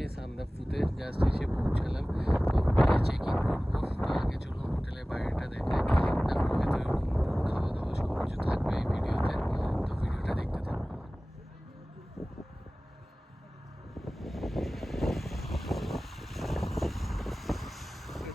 এসেছি সান্দাকফুতে, জাস্ট এসে পৌঁছালাম। তো হোটেলে চেক ইন করবো। তো আগে চলুন হোটেলের বাইরেটা দেখাই, তারপর ভেতরে রুম টুম খাওয়া দাওয়া সব কিছু থাকবে এই ভিডিওতে। তো ভিডিওটা দেখতে থাকুন।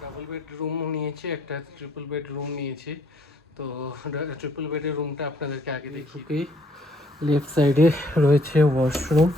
ডাবল বেড রুম নিয়েছি, একটা ট্রিপল বেড রুম নিয়েছি। তো ট্রিপল বেডের রুমটা আপনাদেরকে আগে দেখি। লেফট সাইডে রয়েছে ওয়াশরুম।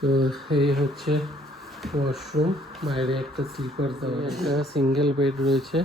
তো এই হচ্ছে ওয়াশরুম, বাইরে একটা স্লিপার দেওয়া, একটা সিঙ্গেল বেড রয়েছে,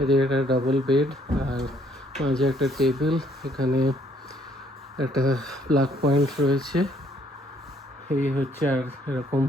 এদিকে একটা ডাবল বেড, আর মাঝে একটা টেবিল, এখানে একটা প্লাগ পয়েন্ট রয়েছে। এই হচ্ছে, আর এরকম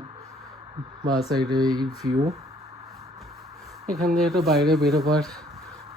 বা সাইডে এই ভিউ। এখান দিয়ে একটা বাইরে বেরোবার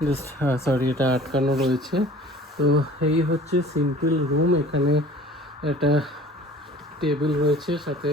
জাস্ট, সরি, এটা আটকানো রয়েছে। তো এই হচ্ছে সিম্পল রুম। এখানে একটা টেবিল রয়েছে, সাথে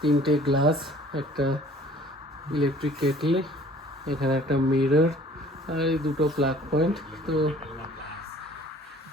3টে গ্লাস, একটা ইলেকট্রিক কেটল, এখানে একটা মিরর, আর এই 2টো প্লাগ পয়েন্ট। তো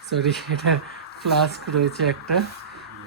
সরি, এটা ফ্লাস্ক রয়েছে একটা।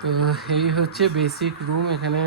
তো এই হচ্ছে বেসিক রুম। এখানে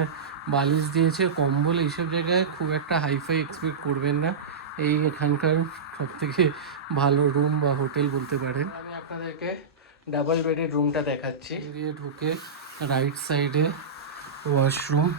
বালিশ দিয়েছে, কম্বল। এইসব জায়গায় খুব একটা হাইফাই এক্সপেক্ট করবেন না, এই এখানকার সব থেকে ভালো রুম বা হোটেল বলতে পারেন। আমি আপনাদেরকে ডাবল বেডের রুমটা দেখাচ্ছি। দিয়ে ঢুকে রাইট সাইডে ওয়াশরুম।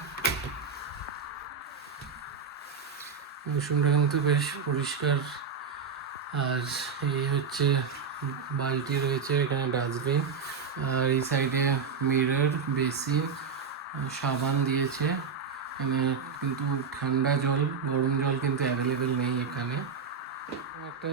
ওয়াশরুমটা কিন্তু বেশ পরিষ্কার। আর এই হচ্ছে বালতি রয়েছে, এখানে ডাস্টবিন, আর এই সাইডে মিরর, বেসিন, সাবান দিয়েছে। এখানে কিন্তু ঠান্ডা জল, গরম জল কিন্তু অ্যাভেলেবেল নেই এখানে। একটা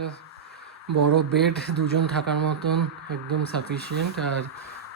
বড় বেড, 2জন থাকার মতন একদম সাফিসিয়েন্ট। আর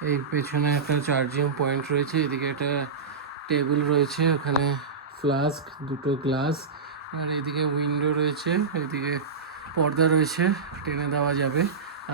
এই পেছনে একটা চার্জিং পয়েন্ট রয়েছে, এদিকে একটা টেবিল রয়েছে, ওখানে ফ্লাস্ক, 2টো গ্লাস, আর এইদিকে উইন্ডো রয়েছে, এইদিকে পর্দা রয়েছে, টেনে দেওয়া যাবে।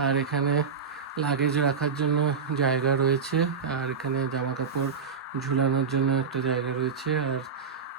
আর এখানে লাগেজ রাখার জন্য জায়গা রয়েছে, আর এখানে জামা কাপড় ঝুলানোর জন্য একটা জায়গা রয়েছে। আর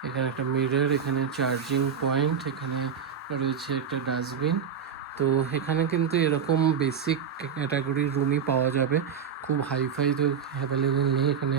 এখানে একটা মিরর, এখানে চার্জিং পয়েন্ট, এখানে রয়েছে একটা ডাস্টবিন। তো এখানে কিন্তু এরকম বেসিক ক্যাটাগরির রুমই পাওয়া যাবে, খুব হাইফাই তো অ্যাভেলেবেল নেই এখানে।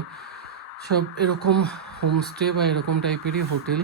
সব এরকম হোমস্টে বা এরকম টাইপেরই হোটেল।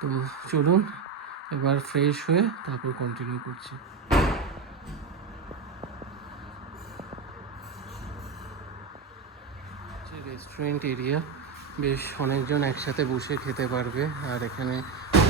তো চলুন এবার ফ্রেশ হয়ে তারপর কন্টিনিউ করছি। রেস্টুরেন্ট এরিয়া, বেশ অনেকজন একসাথে বসে খেতে পারবে। আর এখানে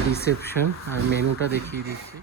রিসেপশন, আর মেনুটা দেখিয়ে দিচ্ছি।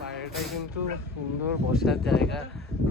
বাইরেটাই কিন্তু সুন্দর বসার জায়গা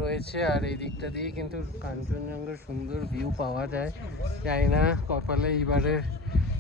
রয়েছে, আর এই দিকটা দিয়ে কিন্তু কাঞ্চনজঙ্ঘার সুন্দর ভিউ পাওয়া যায়। জানি না কপালে এইবারে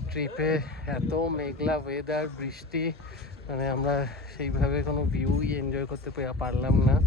ট্রিপে এত মেঘলা ওয়েদার, বৃষ্টি, মানে আমরা সেইভাবে কোনো ভিউই এনজয় করতে পারলাম না।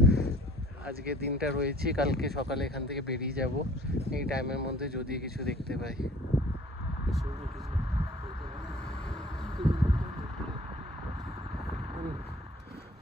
আজকে দিনটা রয়েছি, কালকে সকালে এখান থেকে বেরিয়ে যাব এই টাইমের মধ্যে, যদি কিছু দেখতে পাই।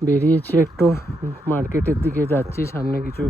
বেরিয়েছি একটু মার্কেটের দিকে যাচ্ছি, সামনে কিছু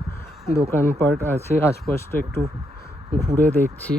দোকানপাট আছে, আশপাশটা একটু ঘুরে দেখছি।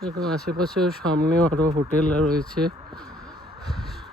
এরকম আশেপাশে সামনেও আরও হোটেল রয়েছে।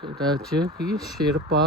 এটা হচ্ছে কি শেরপা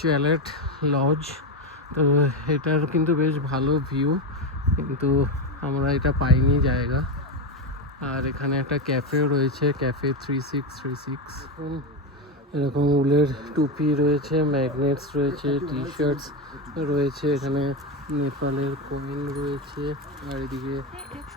চ্যালেট লজ। তো এটার কিন্তু বেশ ভালো ভিউ, কিন্তু আমরা এটা পাইনি জায়গা। আর এখানে একটা ক্যাফেও রয়েছে, ক্যাফে 3636। এখন এরকম উলের টুপি রয়েছে, ম্যাগনেটস রয়েছে, টি শার্টস রয়েছে, এখানে নেপালের কয়েন রয়েছে, আর এদিকে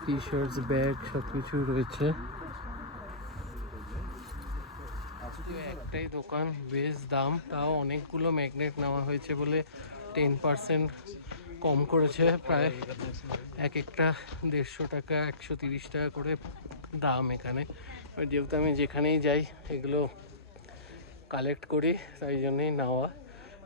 টি শার্টস, ব্যাগ সব কিছু রয়েছে। একটাই দোকান, বেশ দাম, তাও অনেকগুলো ম্যাগনেট নেওয়া হয়েছে বলে 10% কম করেছে। প্রায় এক একটা 150 টাকা, 130 টাকা করে দাম এখানে। যেহেতু আমি যেখানেই যাই এগুলো কালেক্ট করি, তাই জন্যই নেওয়া,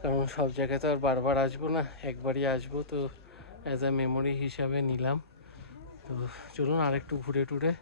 কারণ সব জায়গায় তো আর বারবার আসবো না, একবারই আসবো, তো অ্যাজ আ মেমোরি হিসাবে নিলাম। তো চলুন আর একটু ঘুরে টুরে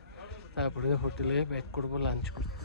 তারপরে হোটেলে ব্যাক করবো লাঞ্চ করতে।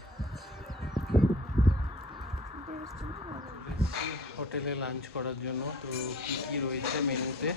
হোটেলে লাঞ্চ করার জন্য, তো কী কী রয়েছে মেনুতে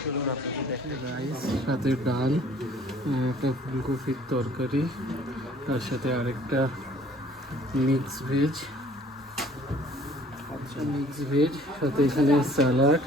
চলুন আপনাদের দেখতে। রাইস, সাথে ডাল, একটা ফুলকপির তরকারি, তার সাথে আরেকটা মিক্স ভেজ, মিক্স ভেজ, সাথে এখানে স্যালাড,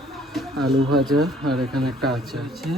আলু ভাজা, আর এখানে একটা আচার আছে,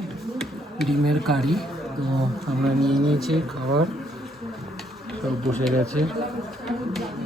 ডিমের কারি। তো আমরা নিয়ে নিয়েছি খাবার, সব বসে গেছে।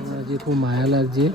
আমার যে খুব মায়া লাগছে,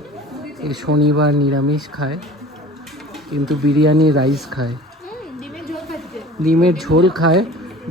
এই শনিবার নিরামিষ খায় কিন্তু বিরিয়ানি রাইস খায়, ডিমের ঝোল খায়,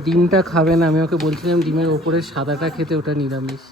ডিমটা খাবে না। আমি ওকে বলছিলাম ডিমের ওপরে সাদাটা খেতে, ওটা নিরামিষ।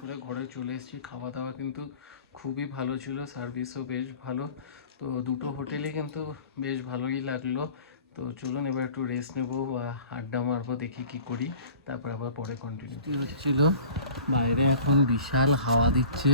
করে ঘরে চলে এসেছি। খাওয়া দাওয়া কিন্তু খুবই ভালো ছিল, সার্ভিসও বেশ ভালো। তো দুটো হোটেলে কিন্তু বেশ ভালোই লাগলো। তো চলুন এবার একটু রেস্ট নেবো বা আড্ডা মারবো, দেখি কি করি, তারপর আবার পরে কন্টিনিউ হচ্ছিল। বাইরে এখন বিশাল হাওয়া দিচ্ছে।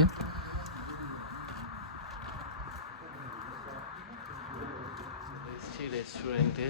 রেস্টুরেন্টে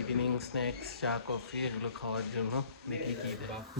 ইভিনিং স্ন্যাক্স, চা কফি এগুলো খাওয়ার জন্য। দেখি কি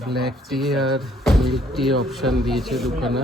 ব্ল্যাক টি আর মিল্ক টি অপশান দিয়েছে দোকানে।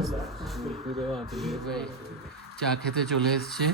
চা খেতে চলে এসছে,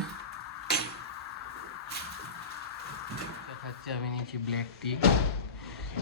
দেখাচ্ছে। আমি নিয়েছি ব্ল্যাক টি।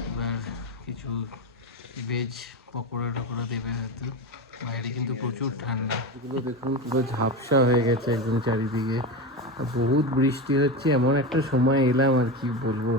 এবার কিছু ভেজ পকোড়া টকোড়া দেবে হয়তো। বাইরে কিন্তু প্রচুর ঠান্ডা, এগুলো দেখুন পুরো ঝাপসা হয়ে গেছে একদম চারিদিকে। বহুত বৃষ্টি হচ্ছে, এমন একটা সময় এলাম আর কি বলবো।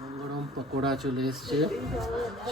গরম গরম পকোড়া চলে এসছে,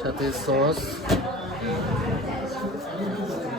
সাথে সস,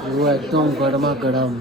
পুরো একদম গরমা গরম।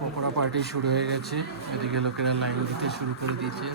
পকোড়া পার্টি শুরু হয়ে গেছে, এদিকে লোকেরা লাইন দিতে শুরু করে দিয়েছে।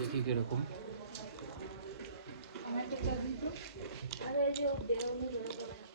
দেখি কিরকম।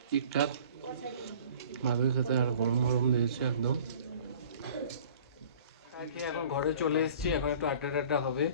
ঠিকঠাক ভালোই খেতে, আর গরম গরম দিয়েছে একদম। এখন ঘরে চলে এসেছি, এখন একটু আড্ডা টাড্ডা হবে,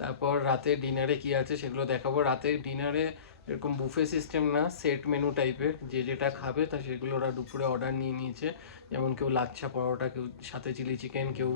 তারপর রাতে ডিনারে কি আছে সেগুলো দেখাবো। রাতে ডিনারে এরকম বুফে সিস্টেম না, সেট মেনু টাইপের, যে যেটা খাবে তা সেগুলো ওরা দুপুরে অর্ডার নিয়ে নিয়েছে। যেমন কেউ লাচ্ছা পরোটা, কেউ সাথে চিলি চিকেন, কেউ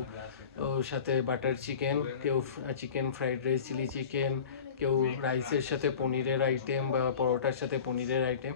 সাথে বাটার চিকেন, কেউ chicken fried rice chilli chicken, কেউ রাইসের সাথে পনিরের আইটেম বা পরোটার সাথে পনিরের আইটেম।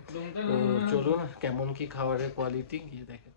তো চলুন কেমন কি খাবারের কোয়ালিটি গিয়ে দেখে।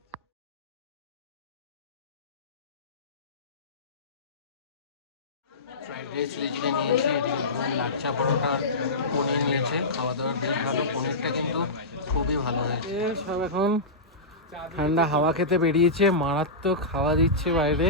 ফ্রাইড রাইস চিলি চিকেন নিয়েছি, এদিকে ঝোল, লাচ্ছা পরোটা, পনির নিয়েছে। খাওয়া দাওয়ার বেশ ভালো, পনিরটা কিন্তু খুবই ভালো হয়েছে। সব এখন ঠান্ডা হাওয়া খেতে বেরিয়েছে, মারাত্মক হাওয়া দিচ্ছে বাইরে।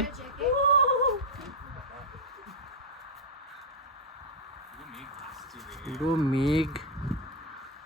পুরো মেঘ,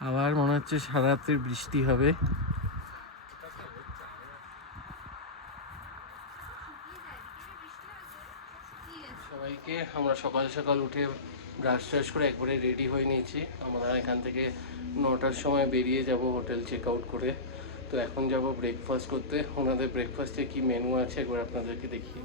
আবার মনে হচ্ছে সারা রাত্রে বৃষ্টি হবে। সবাইকে আমরা সকাল সকাল উঠে ব্রাশ ট্রাশ করে একবারে রেডি হয়ে নিয়েছি। আমরা এখান থেকে 9টার সময় বেরিয়ে যাব হোটেল চেক আউট করে। তো এখন যাব ব্রেকফাস্ট করতে। ওনাদের ব্রেকফাস্টে কি মেনু আছে একবার আপনাদেরকে দেখিয়ে।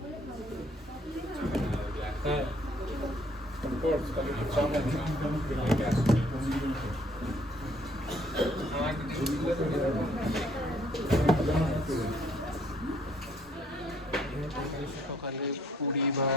সকালে পুরি বা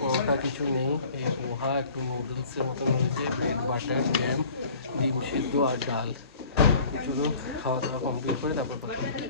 পরোটা কিছু নেই, এই পোহা, একটু নুডলসের মতো রয়েছে, ব্রেড বাটার, জ্যাম, ডিম সিদ্ধ আর ডাল। চলুন খাওয়া দাওয়া কমপ্লিট করে তারপর কথা বলি।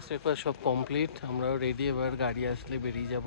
ব্রেকফাস্ট সব কমপ্লিট, আমরাও রেডি। এবার গাড়ি আসলে বেরিয়ে যাব।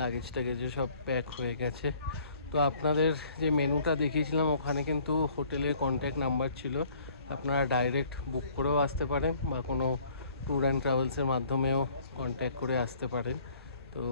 লাগেজ টাগেজও সব প্যাক হয়ে গেছে। তো আপনাদের যে মেনুটা দেখিয়েছিলাম ওখানে কিন্তু হোটেলের কন্ট্যাক্ট নাম্বার ছিল, আপনারা ডাইরেক্ট বুক করেও আসতে পারেন বা কোনো ট্যুর অ্যান্ড ট্রাভেলসের মাধ্যমেও কন্ট্যাক্ট করে আসতে পারেন। তো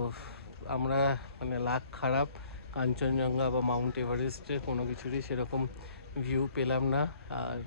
আমরা মানে লাক খারাপ, কাঞ্চনজঙ্ঘা বা মাউন্ট এভারেস্টের কোনো কিছুরই সেরকম ভিউ পেলাম না। আর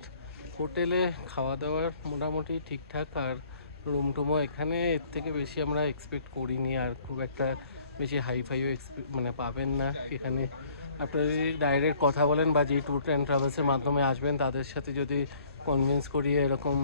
হোটেলে খাওয়া দাওয়ার মোটামুটি ঠিকঠাক, আর রুম টুমও এখানে এর থেকে বেশি আমরা এক্সপেক্ট করিনি। আর খুব একটা বেশি হাইফাইও মানে পাবেন না এখানে। আপনারা যদি ডাইরেক্ট কথা বলেন বা যে ট্যুর অ্যান্ড ট্রাভেলসের মাধ্যমে আসবেন তাদের সাথে যদি কনভিন্স করিয়ে এরকম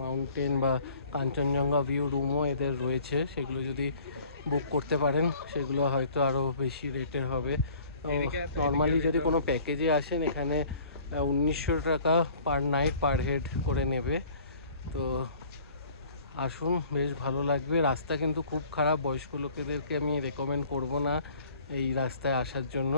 মাউন্টেন বা কাঞ্চনজঙ্ঘা ভিউ রুমও এদের রয়েছে, সেগুলো যদি বুক করতে পারেন সেগুলো হয়তো আরও বেশি রেটের হবে। নর্মালি যদি কোনো প্যাকেজে আসেন এখানে 1900 টাকা পার নাইট পার হেড করে নেবে। তো আসুন, বেশ ভালো লাগবে। রাস্তা কিন্তু খুব খারাপ, বয়স্ক লোকেদেরকে আমি রেকমেন্ড করব না এই রাস্তায় আসার জন্য।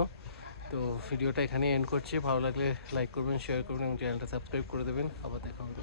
তো ভিডিওটা এখানেই এন্ড করছি। ভালো লাগলে লাইক করবেন, শেয়ার করবেন এবং চ্যানেলটা সাবস্ক্রাইব করে দেবেন। আবার দেখা হবে।